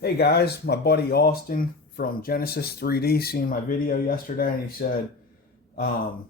Hey guys, my buddy Austin from Genesis 3D seen my video yesterday and he said um,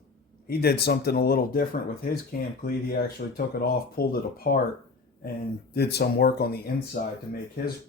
he did something a little different with his cam cleat. He actually took it off, pulled it apart, and did some work on the inside to make his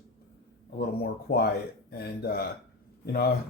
a little more quiet. And you know,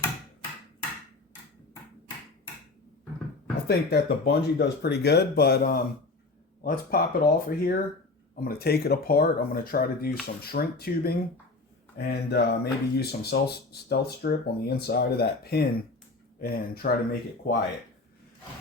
I think that the bungee does pretty good, but let's pop it off of here. I'm going to take it apart. I'm going to try to do some shrink tubing and maybe use some stealth strip on the inside of that pin and try to make it quiet.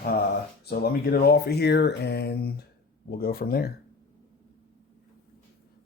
So let me get it off of here and we'll go from there.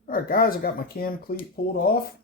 All right, guys, I got my cam cleat pulled off,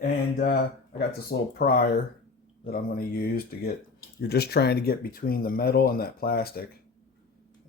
and I got this little prior that I'm going to use to get, you're just trying to get between the metal and that plastic.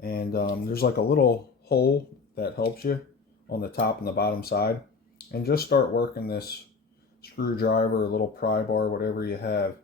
And there's like a little hole that helps you on the top and the bottom side. And just start working this screwdriver, a little pry bar, whatever you have,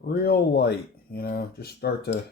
real light, you know, just start to,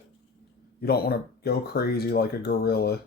you don't want to go crazy like a gorilla,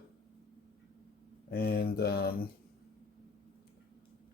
and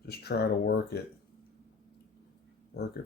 just try to work it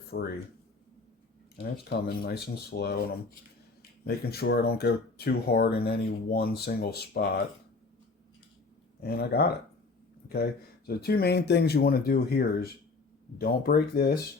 free. And it's coming nice and slow, and I'm making sure I don't go too hard in any one single spot. And I got it. Okay, so the two main things you want to do here is don't break this,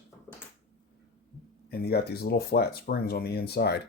and you got these little flat springs on the inside.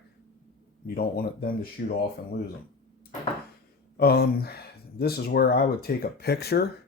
You don't want them to shoot off and lose them. This is where I would take a picture,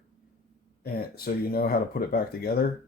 and so you know how to put it back together.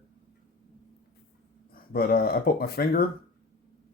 But I put my finger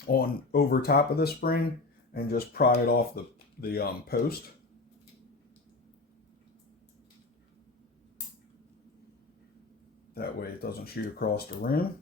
on over top of the spring and just pry it off the post. That way it doesn't shoot across the room.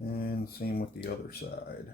And same with the other side.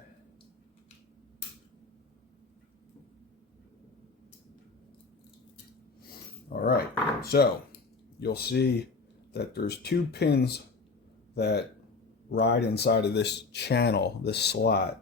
All right, so you'll see that there's two pins that ride inside of this channel, this slot,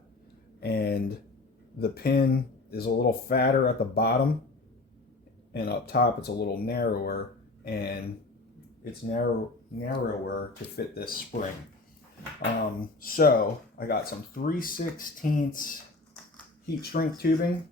and the pin is a little fatter at the bottom, and up top it's a little narrower, and it's narrower to fit this spring. So I got some 3/16 heat shrink tubing,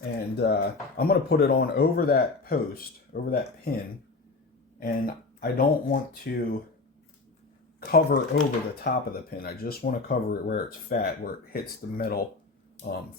and I'm going to put it on over that post, over that pin, and I don't want to cover over the top of the pin. I just want to cover it where it's fat, where it hits the metal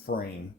frame.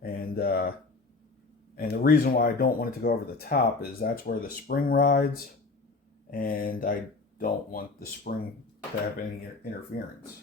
And the reason why I don't want it to go over the top is that's where the spring rides, and I don't want the spring to have any interference.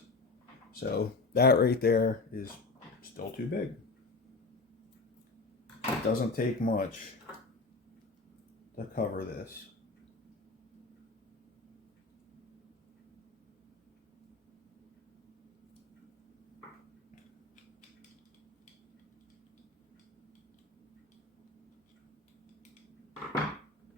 So that right there is still too big. It doesn't take much to cover this.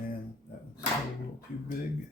And that one's still a little too big.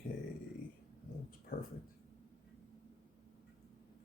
Okay, that looks perfect.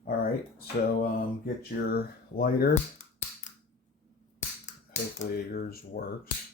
All right, so get your lighter. Hopefully yours works.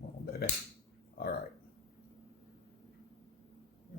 Come on, baby. All right.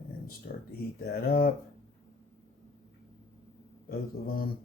And start to heat that up. Both of them.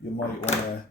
You might want to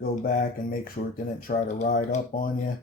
go back and make sure it didn't try to ride up on you.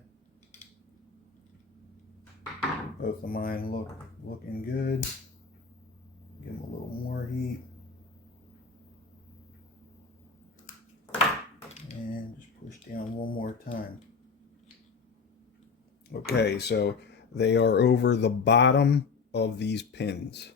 Both of mine looking good. Give them a little more heat. And just push down one more time. Okay, so they are over the bottom of these pins.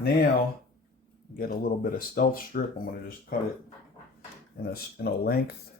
Now, get a little bit of stealth strip. I'm going to just cut it in a length,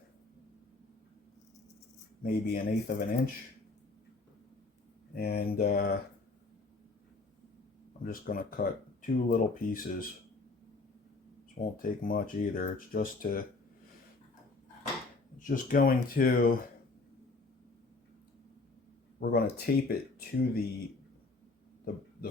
maybe 1/8 of an inch. And I'm just going to cut 2 little pieces. This won't take much either. It's just going to we're going to tape it to the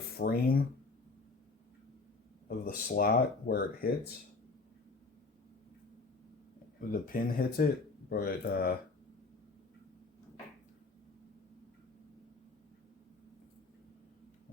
frame of the slot where it hits. The pin hits it, but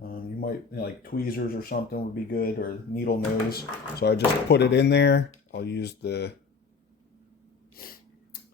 you might, you know, like tweezers or something would be good, or needle nose. So I just put it in there. I'll use the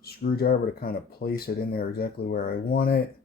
screwdriver to kind of place it in there exactly where I want it.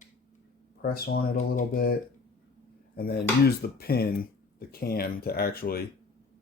Press on it a little bit, and then use the pin, the cam, to actually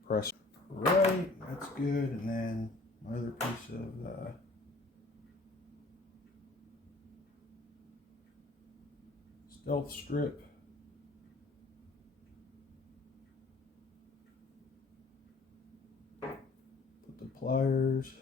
press. Right, that's good. And then my other piece of stealth strip. Put the pliers,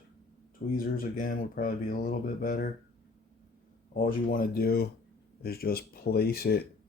tweezers again would probably be a little bit better. All you want to do is just place it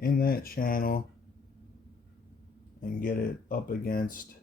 in that channel and get it up against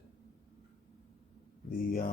the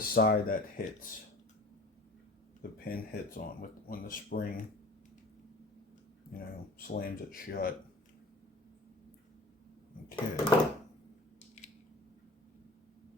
side that hits, the pin hits on with when the spring, you know, slams it shut. Okay.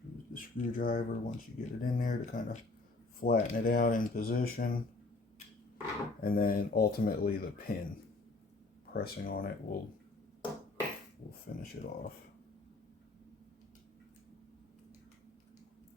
Use the screwdriver once you get it in there to kind of flatten it out in position, and then ultimately the pin, pressing on it will finish it off.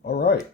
All right,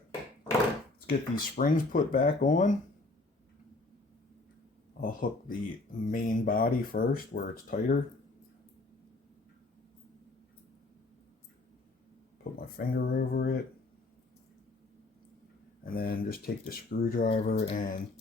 let's get these springs put back on. I'll hook the main body first where it's tighter. Put my finger over it, and then just take the screwdriver and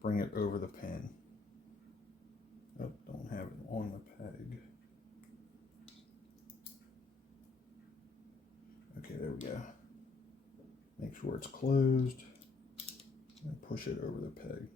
bring it over the pin. Oh, don't have it on the peg. Okay, there we go. Make sure it's closed and push it over the peg.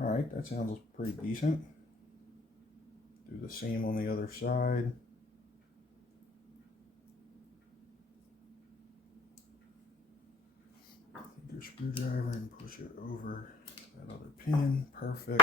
All right, that sounds pretty decent. Do the same on the other side. Take your screwdriver and push it over that other pin. Perfect.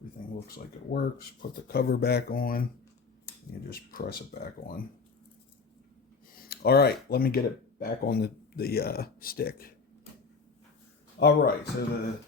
Everything looks like it works. Put the cover back on. You just press it back on. All right, let me get it back on the stick. All right, so the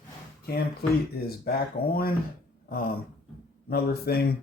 cam cleat is back on. Another thing,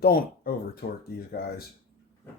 don't over torque these guys.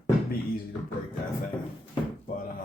It'd be easy to break that thing. But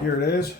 here it is.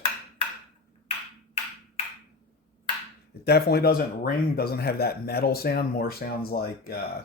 It definitely doesn't ring, doesn't have that metal sound, more sounds like I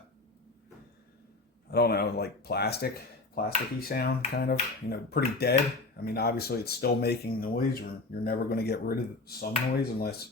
don't know, like plasticky sound, kind of, you know, pretty dead. I mean, obviously it's still making noise, or you're never going to get rid of some noise unless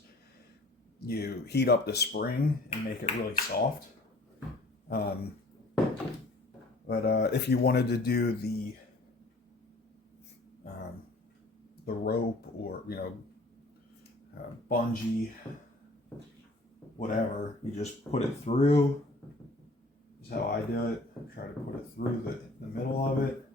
you heat up the spring and make it really soft. But if you wanted to do the rope, or, you know, bungee, whatever, you just put it through. Is how I do it. Try to put it through the middle of it,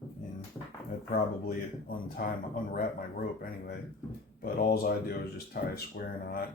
and I'd probably unwrap my rope anyway. But all I do is just tie a square knot.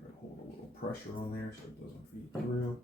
Try to hold a little pressure on there so it doesn't feed through.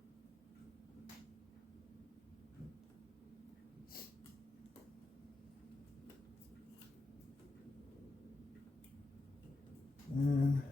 And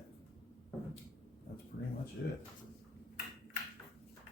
that's pretty much it.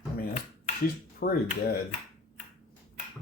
I mean, she's pretty dead.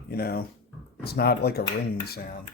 You know, it's not like a ringing sound.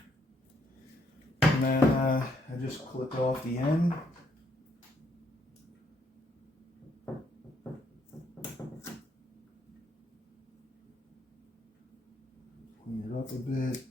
And then I just clip off the end. Clean it up a bit,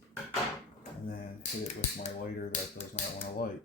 and then hit it with my lighter that does not want to light.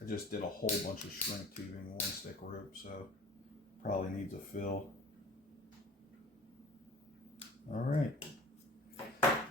I just did a whole bunch of shrink tubing, one stick rope, so probably needs a fill. All right.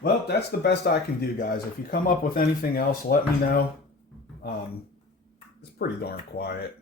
Well, that's the best I can do, guys. If you come up with anything else, let me know. It's pretty darn quiet.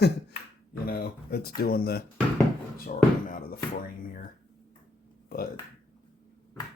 You you know, it's doing the, sorry, I'm out of the frame here. But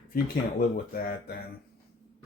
if you can't live with that, then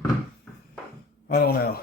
I don't know.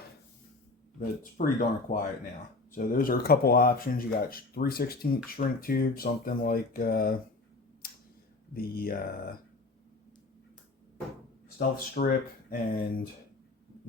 But it's pretty darn quiet now. So those are a couple options. You got 3/16 shrink tube, something like the stealth strip, and you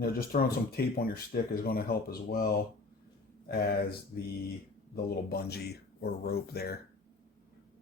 know, just throwing some tape on your stick is going to help as well as the little bungee or rope there.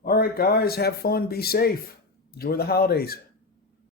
All right, guys, have fun, be safe, enjoy the holidays.